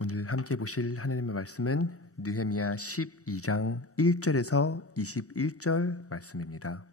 오늘 함께 보실 하나님의 말씀은 느헤미야 12장 1절에서 21절 말씀입니다.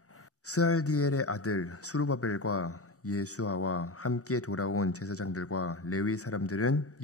스알디엘의 아들 수르바벨과 예수아와 함께 돌아온 제사장들과 레위 사람들은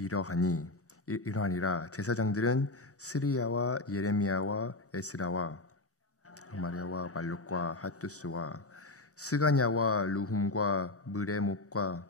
이러하니라. 제사장들은 스리야와 예레미야와 에스라와 마리아와 말룩과 핫두스와 스가냐와 루훔과 느레목과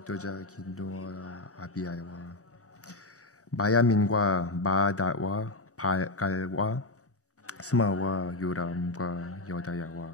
이도자 긴도와 아비야와 마야민과 마다와 발갈과 스마와 요람과 여다야와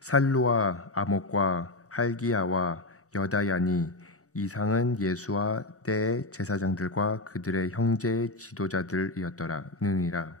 살루와 아목과 할기야와 여다야니 이상은 예수와 때의 제사장들과 그들의 형제 지도자들이었더라느니라.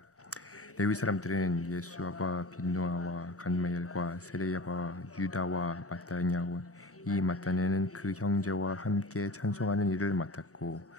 레위 사람들은 예수아와 빈노아와 간메엘과 세레야와 유다와 마따냐와 이 마따냐는 그 형제와 함께 찬송하는 일을 맡았고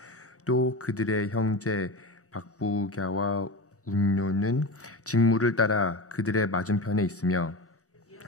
또 그들의 형제 박부갸와 운뇨는 직무를 따라 그들의 맞은편에 있으며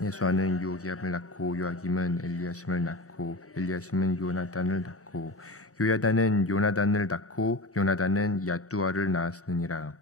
예수아는 요기압을 낳고 요아김은 엘리야심을 낳고 엘리야심은 요나단을 낳고 요야단은 요나단을 낳고 요나단은 야뚜아를 낳았느니라.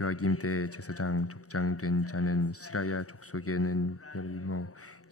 요아김 때 제사장 족장 된 자는 스라야 족속에는 여리모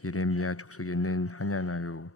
예레미야 족속에는 하냐나요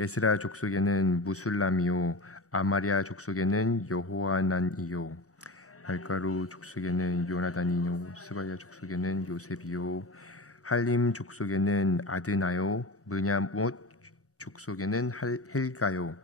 에스라 족속에는 무술람이요 아마리아 족속에는 여호아난이요 발가루 족속에는 요나단이요 스바야 족속에는 요셉이요 할림 족속에는 아드나요 브냐못 족속에는 헬가요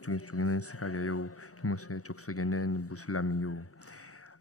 쪽에는 스가랴요 히모세 족속에는 무술람이요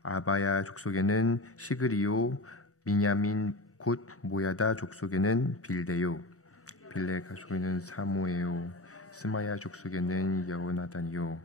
아바야 족속에는 시그리요 미냐민 곧 모야다 족속에는 빌데요 빌레 가족에는 사무에요 스마야 족속에는 여호나단이요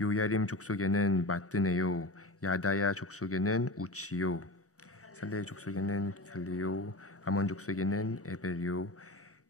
요야림 족속에는 마뜨네요 야다야 족속에는 우치요 살레 족속에는 갈레요 아몬 족속에는 에벨요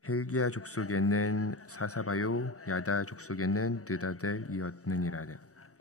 헬기야 족속에는 사사바요 야다 족속에는 느다델이었느니라.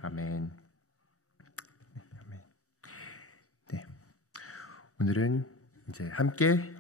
아멘. 네. 오늘은 이제 함께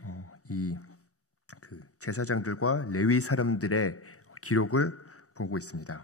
그 제사장들과 레위 사람들의 기록을 보고 있습니다.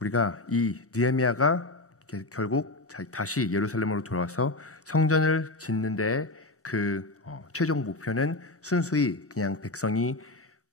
우리가 이 느헤미야가 결국 다시 예루살렘으로 돌아와서 성전을 짓는 데에 그 최종 목표는 순수히 그냥 백성이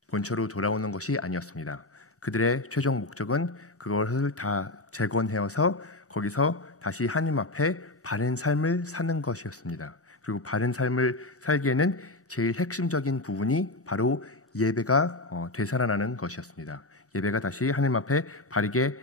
본처로 돌아오는 것이 아니었습니다. 그들의 최종 목적은 그것을 다 재건해서 거기서 다시 하나님 앞에 바른 삶을 사는 것이었습니다. 그리고 바른 삶을 살기에는 제일 핵심적인 부분이 바로 예배가 되살아나는 것이었습니다. 예배가 다시 하나님 앞에 바르게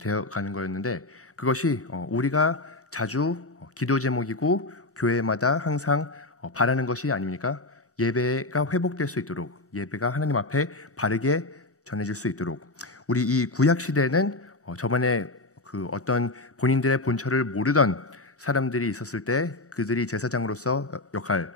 되어가는 거였는데 그것이 우리가 자주 기도 제목이고 교회마다 항상 바라는 것이 아닙니까? 예배가 회복될 수 있도록 예배가 하나님 앞에 바르게 전해질 수 있도록 우리 이 구약 시대에는 저번에 그 어떤 본인들의 본처를 모르던 사람들이 있었을 때 그들이 제사장으로서 역할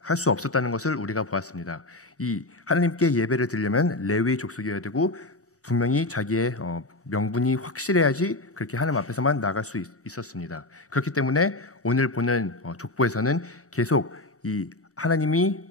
할 수 없었다는 것을 우리가 보았습니다. 이 하나님께 예배를 드리려면 레위 족속이어야 되고 분명히 자기의 명분이 확실해야지 그렇게 하나님 앞에서만 나갈 수 있었습니다. 그렇기 때문에 오늘 보는 족보에서는 계속 이 하나님이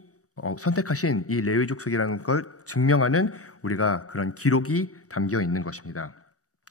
선택하신 이 레위 족속이라는 걸 증명하는 우리가 그런 기록이 담겨 있는 것입니다.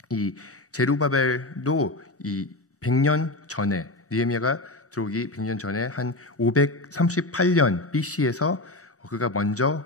이 제루바벨도 이 100년 전에 느헤미야가 들어오기 100년 전에 한 538년 BC에서 그가 먼저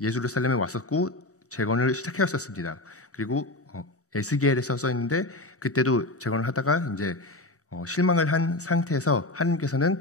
예루살렘에 왔었고 재건을 시작했었습니다. 그리고 에스겔에서 써 있는데 그때도 재건을 하다가 이제 실망을 한 상태에서 하나님께서는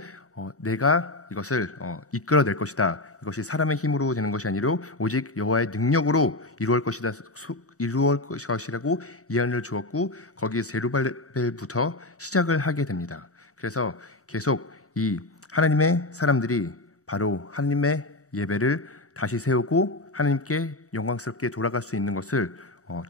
내가 이것을 이끌어낼 것이다. 이것이 사람의 힘으로 되는 것이 아니라 오직 여호와의 능력으로 이루어질 것이라고 예언을 주었고 거기에 제루바벨부터 시작을 하게 됩니다. 그래서 계속 이 하나님의 사람들이 바로 하나님의 예배를 다시 세우고 하나님께 영광스럽게 돌아갈 수 있는 것을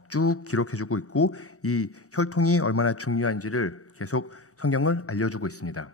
쭉 기록해주고 있고 이 혈통이 얼마나 중요한지를 계속 성경을 알려주고 있습니다.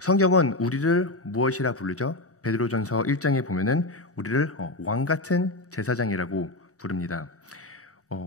성경은 우리를 무엇이라 부르죠? 베드로전서 1장에 보면은 우리를 왕같은 제사장이라고 부릅니다.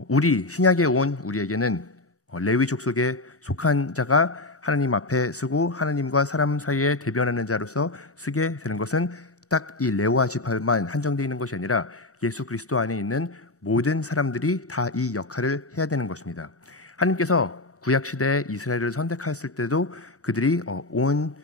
우리 신약에 온 우리에게는 레위 족속에 속한 자가 하나님 앞에 쓰고 하나님과 사람 사이에 대변하는 자로서 쓰게 되는 것은 딱 이 레와 지파만 한정되어 있는 것이 아니라 예수 그리스도 안에 있는 모든 사람들이 다 이 역할을 해야 되는 것입니다. 하나님께서 구약 시대에 이스라엘을 선택했을 때도 그들이 온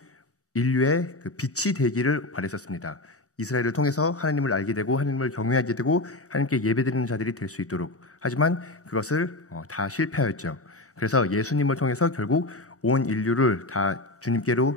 인류의 그 빛이 되기를 바랬었습니다. 이스라엘을 통해서 하나님을 알게 되고 하나님을 경외하게 되고 하나님께 예배드리는 자들이 될 수 있도록. 하지만 그것을 다 실패하였죠. 그래서 예수님을 통해서 결국 온 인류를 다 주님께로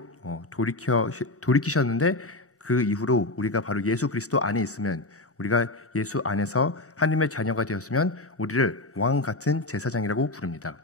돌이키셨는데 그 이후로 우리가 바로 예수 그리스도 안에 있으면, 우리가 예수 안에서 하나님의 자녀가 되었으면 우리를 왕 같은 제사장이라고 부릅니다.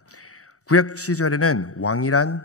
구약 시절에는 왕이란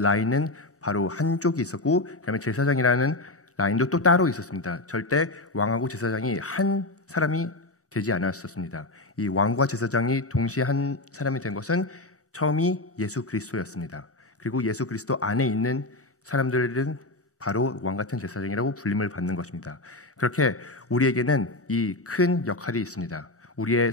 라인은 바로 한쪽이 있었고, 그다음에 제사장이라는 라인도 또 따로 있었습니다. 절대 왕하고 제사장이 한 사람이 되지 않았었습니다. 이 왕과 제사장이 동시에 한 사람이 된 것은 처음이 예수 그리스도였습니다. 그리고 예수 그리스도 안에 있는 사람들은 바로 왕 같은 제사장이라고 불림을 받는 것입니다. 그렇게 우리에게는 이 큰 역할이 있습니다. 우리의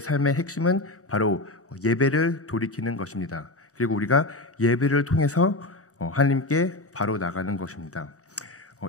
삶의 핵심은 바로 예배를 돌이키는 것입니다. 그리고 우리가 예배를 통해서 하나님께 바로 나가는 것입니다.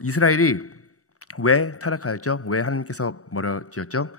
이스라엘이 왜 타락하였죠? 왜 하나님께서 멀어지었죠?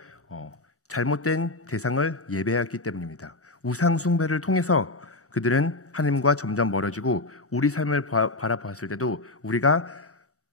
잘못된 대상을 예배했기 때문입니다. 우상 숭배를 통해서 그들은 하나님과 점점 멀어지고, 우리 삶을 바라보았을 때도 우리가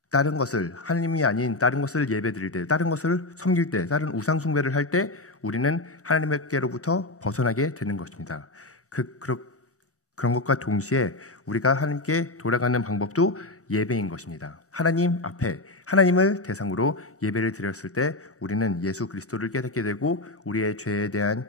다른 것을, 하나님이 아닌 다른 것을 예배드릴 때, 다른 것을 섬길 때, 다른 우상 숭배를 할 때 우리는 하나님께로부터 벗어나게 되는 것입니다. 그런 것과 동시에 우리가 하나님께 돌아가는 방법도 예배인 것입니다. 하나님 앞에, 하나님을 대상으로 예배를 드렸을 때 우리는 예수 그리스도를 깨닫게 되고, 우리의 죄에 대한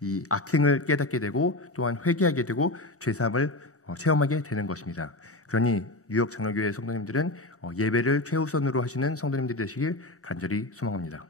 이 악행을 깨닫게 되고, 또한 회개하게 되고 죄사함을 체험하게 되는 것입니다. 그러니 뉴욕 장로교회 성도님들은 예배를 최우선으로 하시는 성도님들이 되시길 간절히 소망합니다.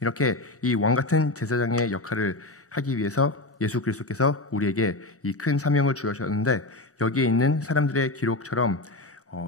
이렇게 이 왕같은 제사장의 역할을 하기 위해서 예수 그리스도께서 우리에게 이 큰 사명을 주셨는데, 여기에 있는 사람들의 기록처럼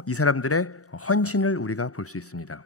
이 사람들의 헌신을 우리가 볼 수 있습니다.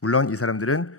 물론 이 사람들은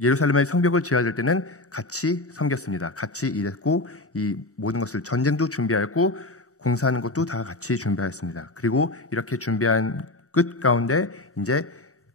예루살렘의 성벽을 지어야 될 때는 같이 섬겼습니다. 같이 일했고, 이 모든 것을, 전쟁도 준비하였고 공사하는 것도 다 같이 준비하였습니다. 그리고 이렇게 준비한 끝 가운데 이제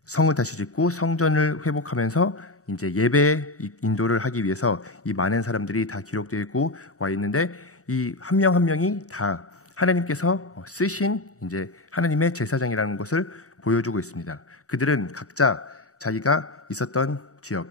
성을 다시 짓고 성전을 회복하면서 이제 예배 인도를 하기 위해서 이 많은 사람들이 다 기록되어 있고 와 있는데, 이 한 명 한 명이 다 하나님께서 쓰신 이제 하나님의 제사장이라는 것을 보여주고 있습니다. 그들은 각자 자기가 있었던 지역,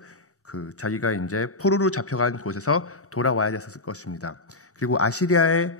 자기가 이제 포로로 잡혀간 곳에서 돌아와야 됐을 것입니다. 그리고 아시리아의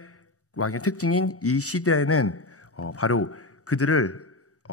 왕의 특징인 이 시대에는 바로 그들을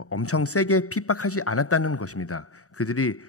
엄청 세게 핍박하지 않았다는 것입니다. 그들이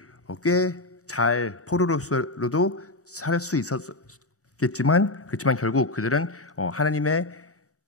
꽤 잘 포로로서도 살 수 있었겠지만, 그렇지만 결국 그들은 하나님의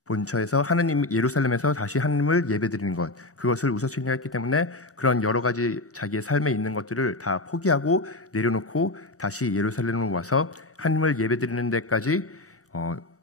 본처에서, 예루살렘에서 다시 하나님을 예배드리는 것, 그것을 우선순위로 했기 때문에 그런 여러 가지 자기의 삶에 있는 것들을 다 포기하고 내려놓고 다시 예루살렘으로 와서 하나님을 예배드리는 데까지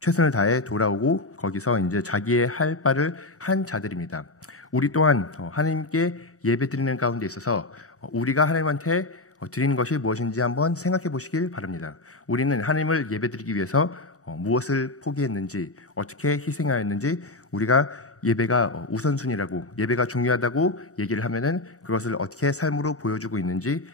최선을 다해 돌아오고, 거기서 이제 자기의 할 바를 한 자들입니다. 우리 또한 하나님께 예배드리는 가운데 있어서 우리가 하나님한테 드리는 것이 무엇인지 한번 생각해 보시길 바랍니다. 우리는 하나님을 예배드리기 위해서 무엇을 포기했는지, 어떻게 희생하였는지, 우리가 예배가 우선순위라고, 예배가 중요하다고 얘기를 하면은 그것을 어떻게 삶으로 보여주고 있는지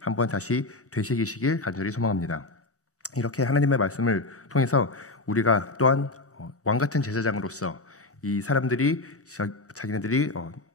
한번 다시 되새기시길 간절히 소망합니다. 이렇게 하나님의 말씀을 통해서 우리가 또한 왕같은 제사장으로서 이 사람들이 자기네들이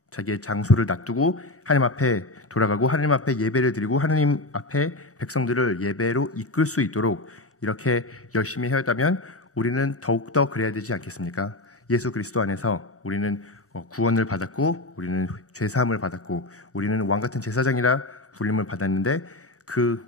자기의 장소를 놔두고 하나님 앞에 돌아가고 하나님 앞에 예배를 드리고 하나님 앞에 백성들을 예배로 이끌 수 있도록 이렇게 열심히 해왔다면 우리는 더욱더 그래야 되지 않겠습니까? 예수 그리스도 안에서 우리는 구원을 받았고, 우리는 죄사함을 받았고, 우리는 왕같은 제사장이라 불림을 받았는데, 그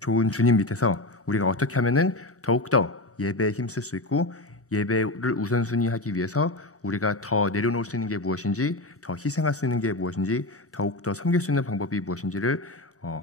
좋은 주님 밑에서 우리가 어떻게 하면은 더욱더 예배에 힘쓸 수 있고, 예배를 우선순위하기 위해서 우리가 더 내려놓을 수 있는 게 무엇인지, 더 희생할 수 있는 게 무엇인지, 더욱더 섬길 수 있는 방법이 무엇인지를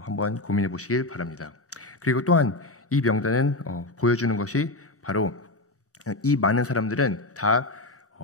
한번 고민해 보시길 바랍니다. 그리고 또한 이 명단은 보여주는 것이 바로 이 많은 사람들은 다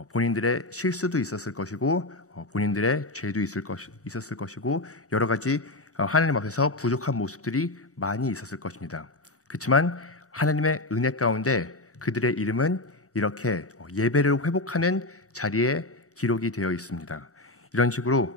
본인들의 실수도 있었을 것이고, 본인들의 죄도 있었을 것이고, 여러 가지 하나님 앞에서 부족한 모습들이 많이 있었을 것입니다. 그렇지만 하나님의 은혜 가운데 그들의 이름은 이렇게 예배를 회복하는 자리에 기록이 되어 있습니다. 이런 식으로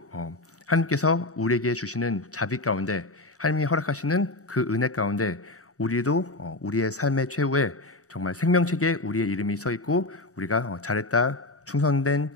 하나님께서 우리에게 주시는 자비 가운데, 하나님이 허락하시는 그 은혜 가운데 우리도 우리의 삶의 최후에 정말 생명책에 우리의 이름이 써 있고 우리가 잘했다, 충성된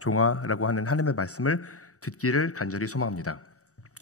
종아라고 하는 하나님의 말씀을 듣기를 간절히 소망합니다.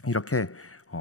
이렇게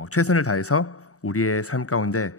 최선을 다해서 우리의 삶 가운데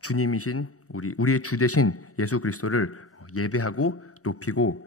주님이신 우리의 주 되신 예수 그리스도를 예배하고 높이고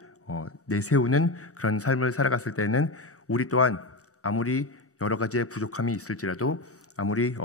내세우는 그런 삶을 살아갔을 때는 우리 또한 아무리 여러 가지의 부족함이 있을지라도 아무리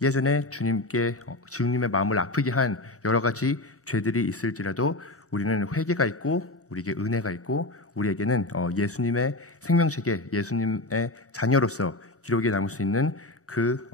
예전에 주님의 마음을 아프게 한 여러 가지 죄들이 있을지라도 우리는 회개가 있고 우리에게 은혜가 있고 우리에게는 예수님의 생명책에 예수님의 자녀로서 기록에 남을 수 있는 그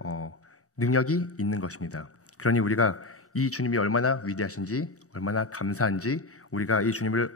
능력이 있는 것입니다. 그러니 우리가 이 주님이 얼마나 위대하신지 얼마나 감사한지 우리가 이 주님을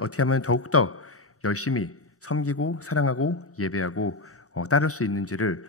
어떻게 하면 더욱더 열심히 섬기고 사랑하고 예배하고 따를 수 있는지를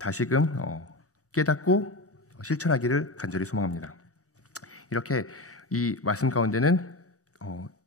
다시금 깨닫고 실천하기를 간절히 소망합니다. 이렇게 이 말씀 가운데는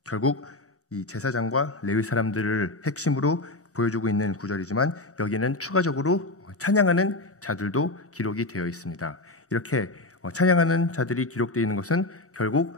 결국 이 제사장과 레위 사람들을 핵심으로 보여주고 있는 구절이지만 여기에는 추가적으로 찬양하는 자들도 기록이 되어 있습니다. 이렇게 찬양하는 자들이 기록되어 있는 것은 결국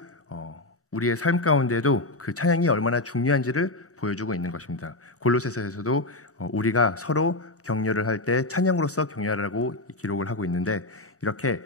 우리의 삶 가운데도 그 찬양이 얼마나 중요한지를 보여주고 있는 것입니다. 골로새서에서도 우리가 서로 격려를 할 때 찬양으로서 격려하라고 기록을 하고 있는데 이렇게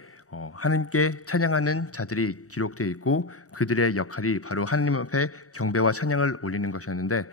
하나님께 찬양하는 자들이 기록되어 있고 그들의 역할이 바로 하나님 앞에 경배와 찬양을 올리는 것이었는데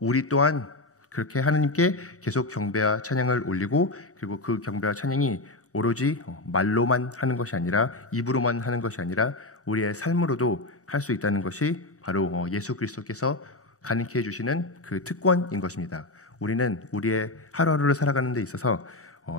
우리 또한 그렇게 하나님께 계속 경배와 찬양을 올리고 그리고 그 경배와 찬양이 오로지 말로만 하는 것이 아니라 입으로만 하는 것이 아니라 우리의 삶으로도 할 수 있다는 것이 바로 예수 그리스도께서 가능케 해주시는 그 특권인 것입니다. 우리는 우리의 하루하루를 살아가는 데 있어서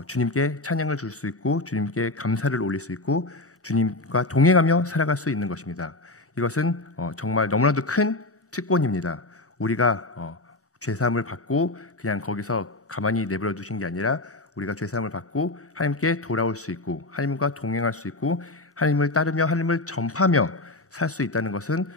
주님께 찬양을 줄 수 있고 주님께 감사를 올릴 수 있고 주님과 동행하며 살아갈 수 있는 것입니다. 이것은 정말 너무나도 큰 특권입니다. 우리가 죄사함을 받고 그냥 거기서 가만히 내버려 두신 게 아니라 우리가 죄사함을 받고 하나님께 돌아올 수 있고 하나님과 동행할 수 있고 하나님을 따르며 하나님을 전파하며 살 수 있다는 것은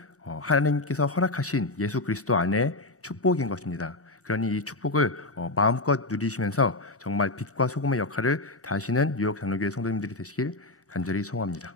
하나님께서 허락하신 예수 그리스도 안에 축복인 것입니다. 그러니 이 축복을 마음껏 누리시면서 정말 빛과 소금의 역할을 다하시는 뉴욕 장로교회 성도님들이 되시길 간절히 소원합니다.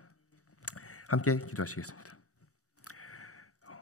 함께 기도하시겠습니다.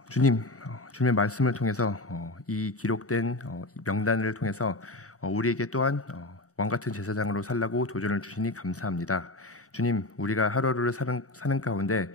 주님, 주님의 말씀을 통해서 이 기록된 명단을 통해서 우리에게 또한 왕같은 제사장으로 살라고 도전을 주시니 감사합니다. 주님, 우리가 하루하루를 사는 가운데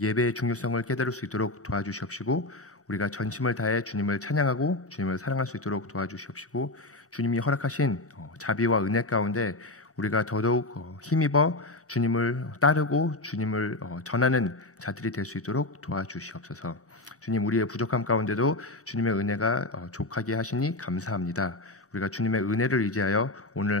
예배의 중요성을 깨달을 수 있도록 도와주시옵시고 우리가 전심을 다해 주님을 찬양하고 주님을 사랑할 수 있도록 도와주시옵시고 주님이 허락하신 자비와 은혜 가운데 우리가 더더욱 힘입어 주님을 따르고 주님을 전하는 자들이 될 수 있도록 도와주시옵소서. 주님, 우리의 부족함 가운데도 주님의 은혜가 족하게 하시니 감사합니다. 우리가 주님의 은혜를 의지하여 오늘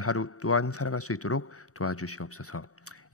하루 또한 살아갈 수 있도록 도와주시옵소서.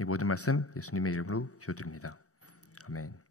이 모든 말씀 예수님의 이름으로 기도드립니다. 아멘.